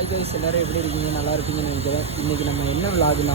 Hi guys, எல்லோரும் எப்படி இருக்கீங்க? நல்லா இருப்பீங்கன்னு நினைக்கிறேன். இன்றைக்கி நம்ம என்ன விளாகுனா,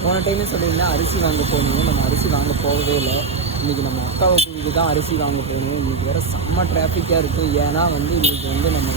போன டைமே சொல்லியிருந்தா அரிசி வாங்க போகணும். நம்ம அரிசி வாங்க போகவே இல்லை. இன்றைக்கி நம்ம அக்காவை வீட்டுக்கு தான் அரிசி வாங்க போகணும். இன்றைக்கி வேறு செம்ம டிராஃபிக்காக இருக்கும். ஏன்னா இன்றைக்கி நம்ம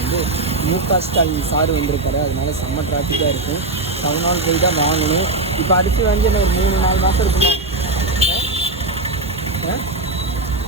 மு.க. ஸ்டாலின் சார் வந்திருக்காரு. அதனால செம்ம டிராஃபிக்காக இருக்கும். 7 நாள் போய் தான் வாங்கணும். இப்போ அரிசி வாங்கி என்ன ஒரு 3-4 மாதம் இருக்குமா?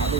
அது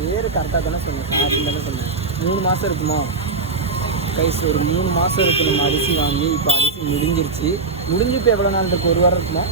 பேர் கரெக்டாக தானே சொன்னேன், சார்ன்னு தானே சொன்னேன். 3 மாதம் இருக்குமா கைஸ்? ஒரு 3 மாதம் இருக்குது நம்ம அரிசி வாங்கி. இப்போ அரிசி முடிஞ்சிருச்சு. முடிஞ்சு இப்போ எவ்வளோ நாள் இருக்குது? 1 வாரம் இருக்குமா?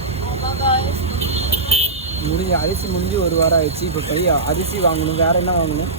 அரிசி முடிஞ்சு 1 வாரம் ஆயிடுச்சு. இப்போ போய் அரிசி வாங்கணும். வேறு என்ன வாங்கணும்?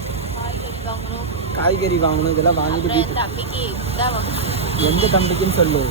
காய்கறி வாங்கணும். இதெல்லாம் வாங்கிட்டு எந்த தம்பிக்குன்னு சொல்லு.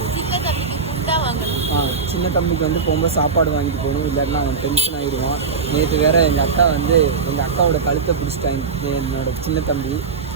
சின்ன தம்பிக்கு போகும்போது சாப்பாடு வாங்கிட்டு போகணும். இல்லைன்னா அவன் டென்ஷன் ஆகிடுவான். நேற்று வேறு எங்கள் அக்காவோட கழுத்தை பிடிச்சிட்டாங்க என்னோட சின்ன தம்பி.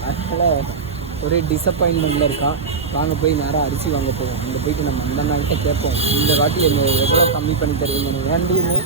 அதனால் ஒரே டிசப்பாயின்மெண்ட்டில் இருக்கான். வாங்க போய் நேராக அரிசி வாங்க போவோம். அங்கே போயிட்டு நம்ம அந்த நாள்கிட்ட கேட்போம், இந்த வாட்டி என்ன எவ்வளோ கம்மி பண்ணி தருவீங்கன்னு. வேண்டின்னு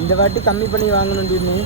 இந்த வாட்டி கம்மி பண்ணி வாங்கணும்னு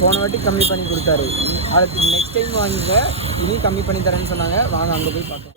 போன வாட்டி கம்மி பண்ணி கொடுத்தாரு. அடுத்து நெக்ஸ்ட் டைம் வாங்குங்க, இனி கம்மி பண்ணி தரேன்னு சொன்னாங்க. வாங்க அங்கே போய் பார்த்தோம்.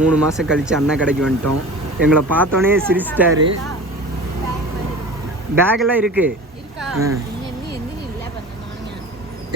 3 மாதம் கழித்து அண்ணன் கடைக்கு வந்துட்டோம். எங்களை பார்த்தோன்னே சிரிச்சிட்டாரு. பேக்கெல்லாம் இருக்குது.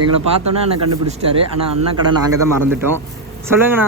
எங்களை பார்த்தோன்னே அண்ணன் கண்டுபிடிச்சிட்டாரு. ஆனால் அண்ணன் கடை நாங்கள் தான் மறந்துட்டோம். சொல்லுங்கண்ணா.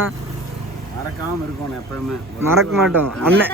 மறக்காமல் இருக்கணும், எப்பவுமே மறக்க மாட்டோம். அண்ணன்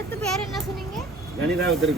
கனிராவத்தர்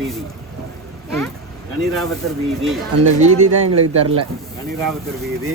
வீதி, அந்த வீதி தான் எங்களுக்கு தெரில. கனிராவத்தர் வீதி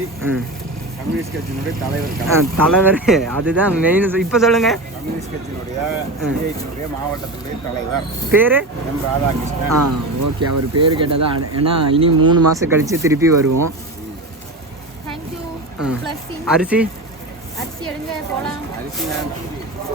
கம்யூனிஸ்ட் கட்சியினுடைய தலைவர் அதுதான் மெயின். இப்போ சொல்லுங்க. கம்யூனிஸ்ட் கட்சியினுடைய மாவட்டத்தினுடைய தலைவர் பேரு எம் ராதாகிருஷ்ணன். ஓகே, அவர் பேர் கேட்டதான். ஏன்னா இனி 3 மாதம் கழிச்சு திருப்பி வருவோம். அரிசி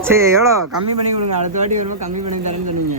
சரி, எவ்வளோ கம்மி பண்ணி கொடுங்க. அடுத்த வாட்டி வரும்போது கம்மி பண்ணி தரேன்னு சொன்னீங்க.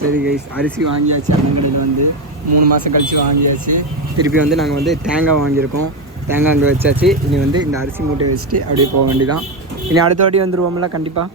சரி கைஸ், அரிசி வாங்கியாச்சு. அண்ணன் கடையில் 3 மாதம் கழித்து வாங்கியாச்சு. திருப்பி நாங்கள் தேங்காய் வாங்கியிருக்கோம். தேங்காய் அங்கே வச்சாச்சு. இனி இந்த அரிசி மூட்டை வச்சுட்டு அப்படியே போக வேண்டிதான். இனி அடுத்த வாட்டி வந்துடுவோம்ல கண்டிப்பாக.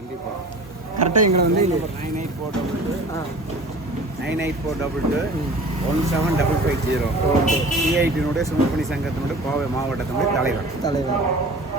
கரெக்டாக எங்களை 98422 17550 சிஐடியினுடைய சுமப்பணி சங்கத்தினுடைய கோவை மாவட்டத்தினுடைய தலைவர்.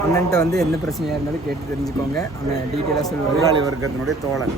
அண்ணன்ட்ட என்ன பிரச்சனையாக இருந்தாலும் கேட்டு தெரிஞ்சுக்கோங்க. அண்ணன் டீட்டெயிலாக சொல்லுவாங்க. முதலாளி வர்க்கத்தினுடைய தோழன்.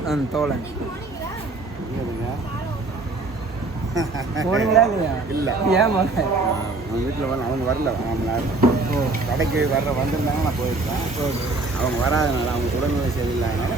போனீங்களா இல்லையா? இல்லை, ஏன் அவங்க வீட்டில் அவங்க வரல. கடைக்கு வந்திருந்தாங்க, நான் போயிருக்கேன். அவங்க வராதனால, அவங்க உடல்நிலை சரியில்லாதனால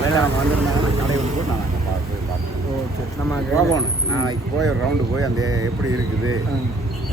நான் அவங்க வந்திருந்தாங்கன்னா கடையை போட்டு நான் அங்கே போய் பார்ப்பேன். ஓகே, நம்ம போகணும். நாளைக்கு போய் ஒரு ரவுண்டு போய் அந்த எப்படி இருக்குது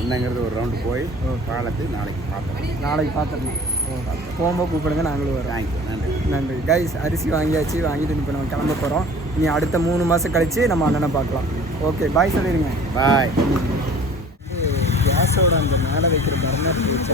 என்னங்கிறது ஒரு ரவுண்டு போய் பாலத்து நாளைக்கு பார்த்துடணும். போகும்போது கூப்பிடுங்க, நாங்களும் வரோம். தேங்க்யூ, நன்றி கைஸ். அரிசி வாங்கியாச்சு. வாங்கிட்டு இப்போ நம்ம கிளம்ப போகிறோம். இனி அடுத்த 3 மாதம் கழித்து நம்ம அண்ணனை பார்க்கலாம். ஓகே, பாய் சொல்லிடுங்க. பாய். கேஸோட அந்த மேலே வைக்கிற பர்னர் வச்சு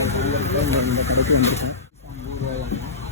இந்த கடைக்கு வந்துட்டேன். 50 ரூபாய்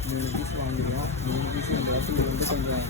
3 பீஸ் வாங்கிடுவோம். 3 பீஸ் இந்த வாசல் கொஞ்சம்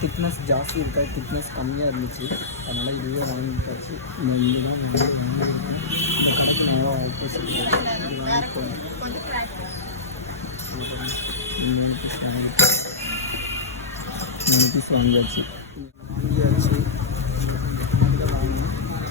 திக்னஸ் ஜாஸ்தி இருக்காது, திக்னஸ் கம்மியாக இருந்துச்சு. அதனால் இதுவே வாங்கிட்டாச்சு. இந்த ஆப்போசிட் 3 பீஸ் வாங்கியாச்சு.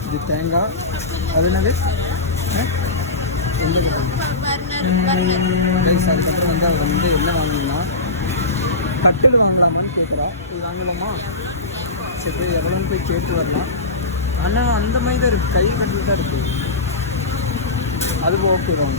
இது தேங்காய். அது என்னது? எந்த கைஸ்? அதுக்கப்புறம் அவர் என்ன வாங்கிடலாம், கட்டில் வாங்கலாமான்னு கேட்குறா. இது வாங்கலாமா? சரி, எவ்வளோன்னு போய் கேட்டு வரலாம். ஆனால் அந்த மாதிரி தான் இருக்குது, கை கட்டில் தான் இருக்குது. அது ஓகே தான்.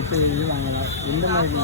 இப்போ இது வாங்கலாம். எந்த மாதிரி?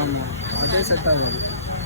ஆமாம், அதே செட் ஆகாது.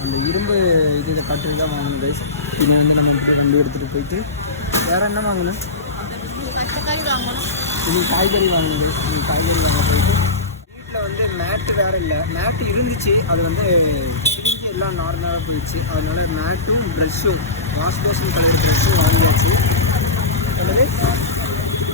அந்த இரும்பு இது கட்டில் தான் வாங்கணும் கைஸ். பின்ன நம்ம 2 எடுத்துகிட்டு போயிட்டு வேறு என்ன வாங்கணும்? இனி காய்கறி வாங்கணும் கைஸ். இனி காய்கறி வாங்க போயிட்டு வீட்டில் மேட்டு வேறு இல்லை. மேட்டு இருந்துச்சு, அது பிரிஞ்சு எல்லாம் நார்மலாக போயிடுச்சு. அதனால மேட்டும் ப்ரெஷ்ஷும் வாஷ் பேஷன் கலர் ப்ரெஷ்ஷும் வாங்கியாச்சு. அதாவது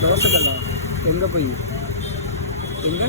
தோசைக்கல்லா எங்கே போய் எங்கே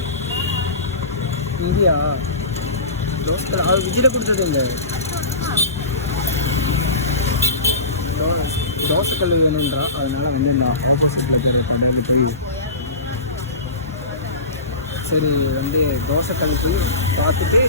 இங்கேயா? தோசைக்கல்லா அது விஜயில் கொடுத்தது இல்லை. தோசைக்கல் வேணுன்றா. அதனால் நான் ஆப்போசிட்டில் இருக்கிற கடையில் போய் சரி தோசைக்கல் போய் பார்த்துட்டு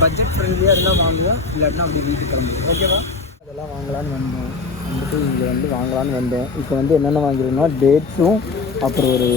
பட்ஜெட் ஃப்ரெண்ட்லியாக இருந்தால் வாங்குவோம். இல்லாட்டினா அப்படி வீட்டுக்கு கிளம்புவோம். ஓகேவா? இதெல்லாம் வாங்கலான்னு வந்தோம், வந்துட்டு இங்கே வந்து வாங்கலான்னு வந்தோம். இப்போ வந்து என்னென்ன வாங்கிருக்கோம்னா டேட்ஸும் அப்புறம் ஒரு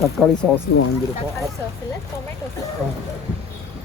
தக்காளி சாஸும் வாங்கியிருக்கோம்.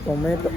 டொமேட்டோ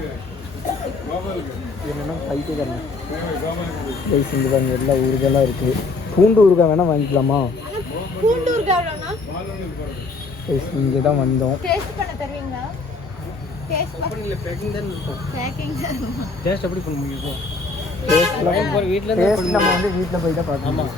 என்னென்னா பைக்கு தரணும் ரைஸ் இங்கே பாருங்க, எல்லா ஊறுகாயெல்லாம் இருக்குது. பூண்டு ஊறுகாய் வேணால் வாங்கிக்கலாமா? இங்கே தான் வந்தோம். நம்ம வந்து வீட்டில் போய் தான் பார்க்கணும்.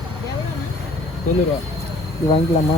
$90 இது வாங்கிக்கலாமா?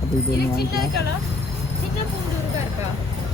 அப்போ இது ஒன்று வாங்கிக்கலாம்.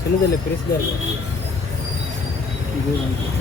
சின்னதில் பெருசுதான் இருக்கு. இது வாங்கிக்கலாம்.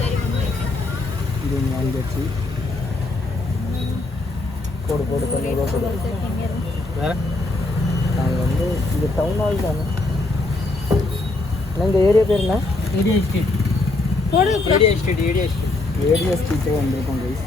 இது ஒன்று வாங்கியாச்சு. போடு போடு $90 போடு. வேறு நாங்கள் வந்து இந்த டவுன் ஹால் தானே. இந்த ஏரியா பேர் என்ன? ஏரியா ஸ்ட்ரீட்டே வந்திருக்கோம் கைஸ்.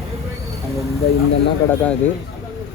அங்கே இந்த அண்ணா கடை தான் இது.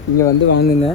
இங்கே வந்து வாங்குங்க,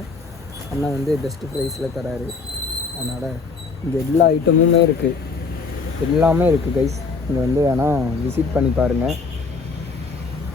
அண்ணா வந்து பெஸ்ட்டு ப்ரைஸில் தராரு. அதனால் இங்கே எல்லா ஐட்டமுமே இருக்குது, எல்லாமே இருக்குது கைஸ். இங்கே வந்து வேணால் விசிட் பண்ணி பாருங்கள்.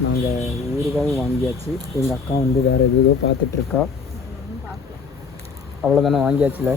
நாங்கள் ஊறுகாயும் வாங்கியாச்சு. எங்கள் அக்கா வந்து வேறு எதுவோ பார்த்துட்ருக்கா. அவ்வளோதானே, வாங்கியாச்சுல.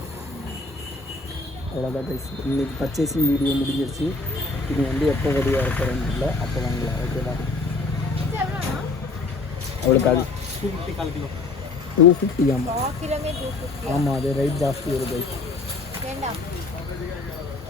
அவ்வளோதான் கைஸ். இன்றைக்கி பர்ச்சேசிங் வீடியோ முடிஞ்சிருச்சு. இது வந்து எப்போ வடிவாக இருக்கிறது இல்லை, அப்போ வாங்கலாம். ஓகேவா? அவளுக்கு அது 250. ஆமாம் அது ரேட் ஜாஸ்தி வருது.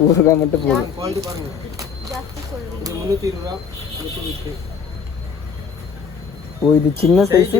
ஊறுகாய் மட்டும் போதும். ஓ இது சின்ன சைஸ்.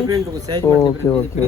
Okay okay.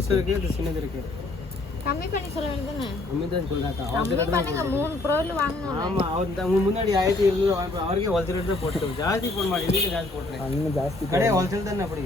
கம்மி பண்ணி சொல்ல வேண்டியதானே? கம்மி தான் சொல்றாங்க. கம்மி பண்ணுங்க, 3 பொருள் வாங்கணும். ஆமா, அவர் முன்னாடி 1200 அவர்க்கே ஹோல்சேல் தான் போட்டு ஜாஸ்தி போட மாட்டேன். இதுக்கு ஜாஸ்தி போடுறேன். அண்ணன் ஜாஸ்தி கடை ஹோல்சேல் தானே. அப்படி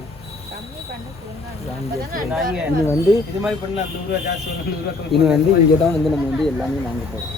கம்மி பண்ண சொல்லுங்க. இது வந்து இது மாதிரி பண்ணலாம். $100 ஜாஸ்தி $100 இது வந்து இங்கே தான் வந்து நம்ம வந்து எல்லாமே வாங்க போகிறோம்.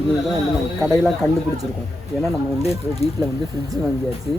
இதுதான் வந்து நம்ம கடையெல்லாம் கண்டுபிடிச்சிருக்கோம். ஏன்னா நம்ம வந்து வீட்டில் வந்து ஃப்ரிட்ஜ் வாங்கியாச்சு.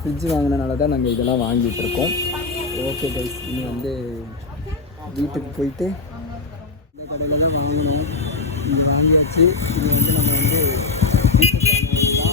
ஃப்ரிட்ஜ் வாங்கினால தான் நாங்கள் இதெல்லாம் வாங்கிட்டு இருக்கோம். ஓகே கைஸ், இனி வந்து வீட்டுக்கு போயிட்டு இந்த கடையில் தான் வாங்கணும். இங்கே வாங்கியாச்சு. இது வந்து நம்ம வந்து வீட்டுக்கு வாங்க வேண்டியதான்.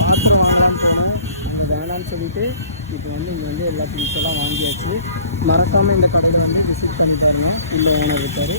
பார்த்து வாங்கலாம்னு சொல்லி இங்கே வேணான்னு சொல்லிவிட்டு இப்போ வந்து இங்கே வந்து எல்லா திங்ஸெல்லாம் வாங்கியாச்சு. மறக்காமல் இந்த கடையில் வந்து விசிட் பண்ணி பாருங்க. இந்த ஓனர் இருக்கார்.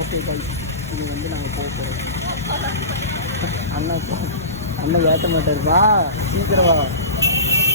ஓகே கைஸ், இது வந்து நாங்கள் போக போகிறோம். அண்ணன் ஏற்ற மாட்டாருப்பா, சீக்கிரம் வா.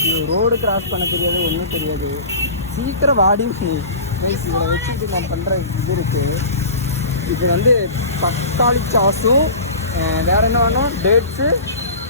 இது ரோடு கிராஸ் பண்ண தெரியாது, ஒன்றும் தெரியாது. சீக்கிரம் வாடி. இதை வச்சுக்கிட்டு நான் பண்ணுற இது இருக்குது. இது வந்து தக்காளி சாஸும் வேறு என்ன வேணும், டேட்ஸு,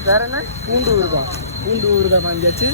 வேறு என்ன பூண்டு ஊறுகாய் வாங்கியாச்சு.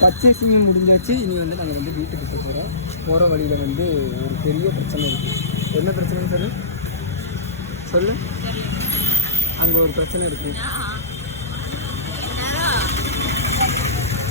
பர்ச்சேசிங் முடிஞ்சாச்சு. இனி வந்து நாங்கள் வந்து வீட்டுக்கு போகிறோம். போகிற வழியில் வந்து ஒரு பெரிய பிரச்சனை இருக்குது. என்ன பிரச்சனைன்னு சொல்லு. அங்கே ஒரு பிரச்சனை இருக்குது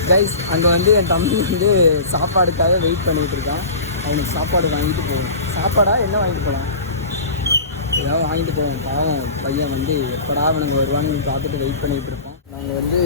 கைஸ். அங்கே வந்து என் தம்பி வந்து சாப்பாடுக்காக வெயிட் பண்ணிகிட்டு இருக்கான். அவனுக்கு சாப்பாடு வாங்கிட்டு போவோம். சாப்பாடா என்ன வாங்கிட்டு போகலாம்? ஏதாவது வாங்கிட்டு போவோம். பாவம் பையன் வந்து எப்படா அவனுங்க வருவான்னு பார்த்துட்டு வெயிட் பண்ணிகிட்டு இருப்பான். நாங்கள் வந்து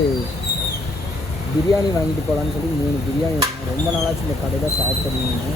பிரியாணி வாங்கிட்டு போகலான்னு சொல்லி 3 பிரியாணி வாங்கினோம். ரொம்ப நாளாச்சு இந்த கடையில் சாப்பிட்ணுன்னு.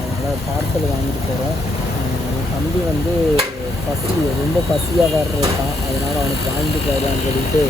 அதனால் பார்சல் வாங்கிட்டு போகிறோம். என் தம்பி வந்து ரொம்ப பசியாக வேறு இருக்கான். அதனால் அவனுக்கு வாங்கிட்டு போயிடலான்னு சொல்லிட்டு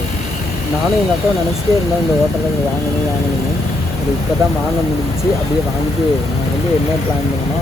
நானும் எங்கள் அக்கா நினச்சிட்டே இருந்தோம் இந்த ஹோட்டலில் வாங்கணும்னு. அது இப்போ தான் வாங்க முடிஞ்சிச்சு. அப்படியே வாங்கிட்டு நான் வந்து என்ன பிளான் பண்ணோன்னா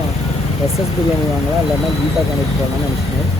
எஸ்எஸ் பிரியாணி வாங்கலாம், இல்லைன்னா கீதா கணக்கு போகலான்னு நினச்சினேன்.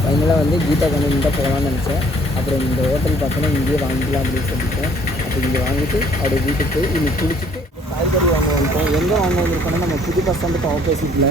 ஃபைனலாக வந்து கீதா கணக்கு தான் போகலான்னு நினச்சேன். அப்புறம் இந்த ஹோட்டல் பார்த்தோன்னா இங்கேயே வாங்கிக்கலாம் அப்படின்னு சொல்லிட்டேன். அப்போ இங்கே வாங்கிட்டு அப்படியே வீட்டுக்கு போய் இன்னைக்கு குளிச்சுட்டு காய்கறி வாங்க வந்துட்டோம். எங்கே வாங்க வந்திருக்கோன்னா நம்ம புது பஸ் ஸ்டாண்டுக்கு ஆப்போசிட்டில்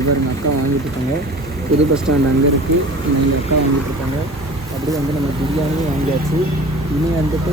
இவர் எங்கள் அக்கா வாங்கிட்டு இருக்காங்க. புது பஸ் ஸ்டாண்ட் அங்கே இருக்குது. எங்கள் அக்கா வாங்கிட்டு இருக்காங்க. அப்படியே வந்து நம்ம பிரியாணி வாங்கியாச்சு. இனி வந்துட்டு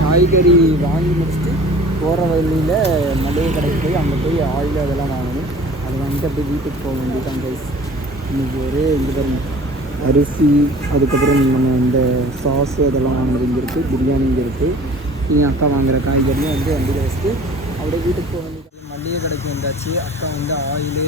காய்கறி வாங்கி முடிச்சுட்டு போகிற வழியில் மளிகை கடைக்கு போய் அங்கே போய் ஆயில் அதெல்லாம் வாங்கணும். அதை வாங்கிட்டு அப்படியே வீட்டுக்கு போக வேண்டியதான் கைஸ். இன்றைக்கி ஒரு இங்கே பாருங்க அரிசி, அதுக்கப்புறம் நம்ம இந்த சாஸு அதெல்லாம் வாங்குறது இங்கே இருக்குது. பிரியாணி இங்கே இருக்குது. என் அக்கா வாங்குகிற காய்கறியும் வந்து வண்டியில் வச்சுட்டு அப்படியே வீட்டுக்கு போக வேண்டியது. மளிகை கடைக்கு வந்தாச்சு. அக்கா வந்து ஆயிலு,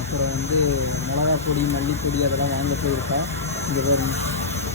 அப்புறம் வந்து மிளகா பொடி, மல்லிப்பொடி அதெல்லாம் வாங்க போயிருக்கா. இங்கே பாருங்க,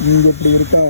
இங்கே இப்படி இருக்கா,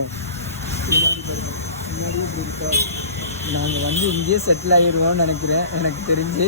முன்னாடியே இப்படி இருக்கா. நாங்கள் வந்து இங்கேயே செட்டில் ஆகிடுவோம்னு நினைக்கிறேன். எனக்கு தெரிஞ்சு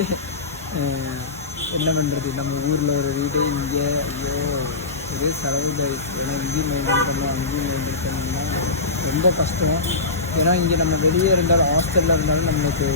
என்ன பண்ணுறது, நம்ம ஊரில் ஒரு வீடு இங்கே. ஐயோ ஒரே செலவு கைஸ். ஏன்னா இங்கேயும் மெயின்டைன் பண்ணணும், அங்கேயும் மெயின்டைன் பண்ணணும்னா ரொம்ப கஷ்டம். ஏன்னா இங்கே நம்ம வெளியே இருந்தாலும் ஹாஸ்டலில் இருந்தாலும் நம்மளுக்கு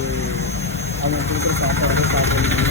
அவங்க கொடுக்குற சாப்பாடு சாப்பிடணும்.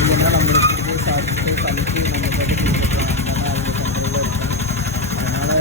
இல்லைன்னா நம்மளுக்கு கொடுத்து சாப்பிட்டு கழிச்சு நம்ம பாட்டு கொடுக்கலாம். அதனால் அவங்க பண்ணுறதா இருக்கும். அதனால்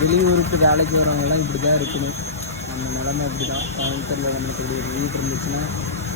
வெளியூருக்கு வேலைக்கு வரவங்கலாம் இப்படி தான் இருக்கணும். நம்ம நிலமை அப்படி தான். கோயம்புத்தூரில் நம்மளுக்கு ஒரு வீடு இருந்துச்சுன்னா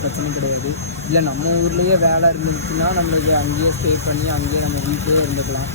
பிரச்சனை கிடையாது. இல்லை நம்ம ஊர்லேயே வேலை இருந்துச்சுன்னா நம்மளுக்கு அங்கேயே ஸ்டே பண்ணி அங்கேயே நம்ம வீட்டிலே இருந்துக்கலாம்.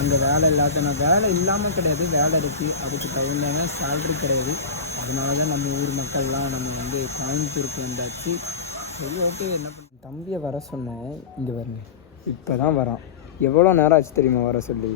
அங்கே வேலை இல்லாத வேலை இல்லாமல் கிடையாது, வேலை இருக்குது. அதுக்கு தகுந்தான சேல்ரி கிடையாது. அதனால தான் நம்ம ஊர் மக்கள்லாம் நம்ம வந்து கோயம்புத்தூருக்கு வந்தாச்சு. சரி ஓகே, என்ன பண்ண தம்பியை வர சொன்னேன். இங்கே வரணும், இப்போ தான் வரான். எவ்வளோ நேரம் ஆச்சு தெரியுமா வர சொல்லி?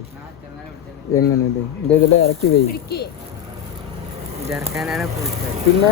எங்கன்னு இது இந்த இதில் இறக்கி வை. பின்ன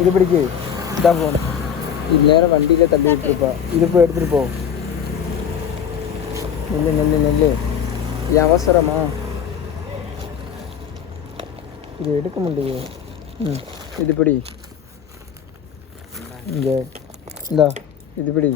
இது பிடிக்கு இதான் போன இது நேரம் வண்டியில் தள்ளி விட்டுருப்பா. இது போய் எடுத்துகிட்டு போ. நெல்லு என் அவசரமா இது எடுக்க முடியுது. இது பிடி. இங்கே இந்தா இது பிடி.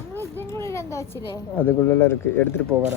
அதுக்குள்ளெல்லாம் இருக்குது, எடுத்துகிட்டு போ. வர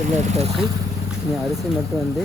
எல்லாம் எடுத்தாச்சு. நீ அரிசி மட்டும் வந்து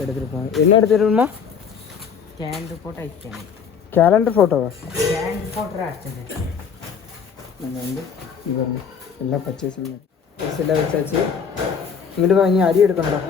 எடுத்துகிட்டு போங்க. என்ன எடுத்துகிட்டுமா? கேலண்டர் ஃபோட்டோவா? நம்ம வந்து இவர் எல்லாம் பர்ச்சேஸ் எல்லாம் வச்சாச்சு. இங்கிட்டு வாங்கி அரி எடுக்கணும்டா.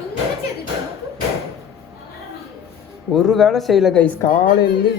ஒரு வேலை செய்யலை கைஸ். காலையிலேருந்து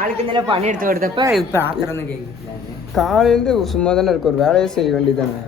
ஆளுக்கு மேலே பண்ணி எடுத்து வரதப்ப இப்போ ஆத்திரம் கேட்குது. காலையிலேருந்து சும்மா தானே இருக்கு, ஒரு வேலையை செய்ய வேண்டியதானே.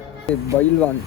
பைல்வான்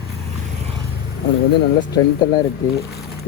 அவனுக்கு வந்து நல்ல ஸ்ட்ரென்த் எல்லாம் இருக்குது.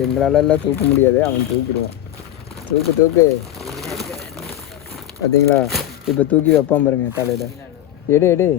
எங்களால் எல்லாம் தூக்க முடியாது, அவன் தூக்கிடுவான். தூக்கு பார்த்தீங்களா? இப்போ தூக்கி வைப்பான் பாருங்க தலையில். எடு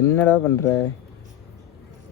என்னடா பண்ணுற?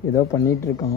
ஏதோ பண்ணிகிட்ருக்கான்.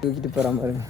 தூக்கிட்டு போகிறான் பாருங்க.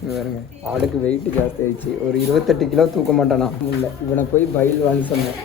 இங்கே பாருங்க, ஆளுக்கு வெயிட் ஜாஸ்தி ஆயிடுச்சு. ஒரு 28 கிலோ தூக்க மாட்டானா இல்லை. இவனை போய் பைல் வாங்கி சொன்னேன்.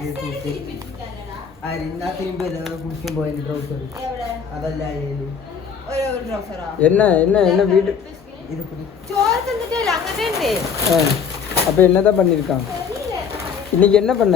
என்ன வீடு அப்போ என்னதான் பண்ணியிருக்கான்? இன்னைக்கு என்ன பண்ண?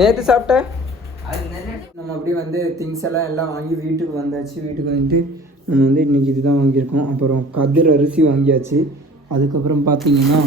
நேற்று சாப்பிட்ட? நம்ம அப்படியே வந்து திங்ஸ் எல்லாம் வாங்கி வீட்டுக்கு வந்தாச்சு. வீட்டுக்கு வந்துட்டு நம்ம வந்து இன்றைக்கி இதுதான் வாங்கியிருக்கோம். அப்புறம் கதிர் அரிசி வாங்கியாச்சு. அதுக்கப்புறம் பார்த்தீங்கன்னா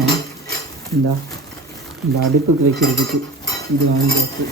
இந்த அடுப்புக்கு வைக்கிறதுக்கு இது வாங்கியாச்சு.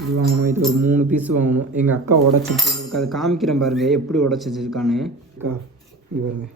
இது வாங்கணும். இது ஒரு 3 பீஸ் வாங்கணும். எங்கள் அக்கா உடச்சிட்டு உங்களுக்கு அதை காமிக்கிறேன் பாருங்கள் எப்படி உடச்சிருக்கான்னு. அக்கா இது பாருங்க,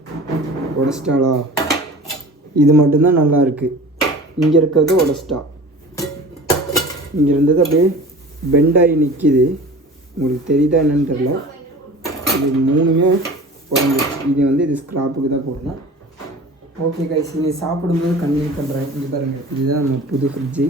உடச்சிட்டாளா? இது மட்டும்தான் நல்லா இருக்குது. இங்கே இருக்கிறது உடச்சிட்டா. இங்கே இருந்தது அப்படியே பெண்டாகி நிற்கிது. உங்களுக்கு தெரியுதா என்னன்னு தெரியல. இது 3மே உடஞ்சிருக்கு. இது வந்து இது ஸ்க்ராப்புக்கு தான் போடணும். ஓகே கைஸ், நீ சாப்பிடும்போது கண்டினியூ பண்ணுறேன். இங்கே பாருங்கள், இதுதான் நம்ம புது ஃப்ரிட்ஜு.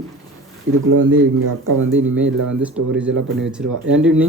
இதுக்குள்ளே வந்து எங்கள் அக்கா வந்து இனிமேல் இதில் வந்து ஸ்டோரேஜ் எல்லாம் பண்ணி வச்சுருவா. ஏன்டி நீ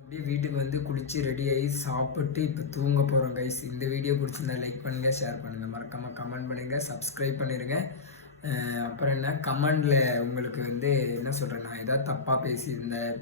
அப்படியே வீட்டுக்கு வந்து குளித்து ரெடி ஆகி சாப்பிட்டு இப்போ தூங்க போகிறோம் கைஸ். இந்த வீடியோ பிடிச்சிருந்தா லைக் பண்ணுங்கள், ஷேர் பண்ணுங்கள், மறக்காமல் கமெண்ட் பண்ணுங்கள், சப்ஸ்கிரைப் பண்ணிடுங்க. அப்புறம் என்ன கமெண்டில் உங்களுக்கு வந்து என்ன சொல்கிறேன், நான் ஏதாவது தப்பாக பேசியிருந்தேன்,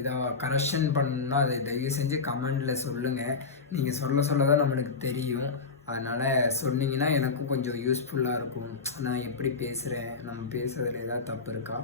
ஏதோ கரெக்ஷன் பண்ணணுன்னா அதை தயவு செஞ்சு கமெண்டில் சொல்லுங்கள். நீங்கள் சொல்ல தான் நம்மளுக்கு தெரியும். அதனால் சொன்னீங்கன்னா எனக்கும் கொஞ்சம் யூஸ்ஃபுல்லாக இருக்கும். நான் எப்படி பேசுகிறேன், நம்ம பேசுறதுல ஏதாவது தப்பு இருக்கா,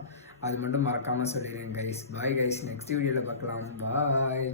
அது மட்டும் மறக்காமல் சொல்லிடுங்க கைஸ். பாய் கைஸ், நெக்ஸ்ட் வீடியோவில் பார்க்கலாம். பாய்.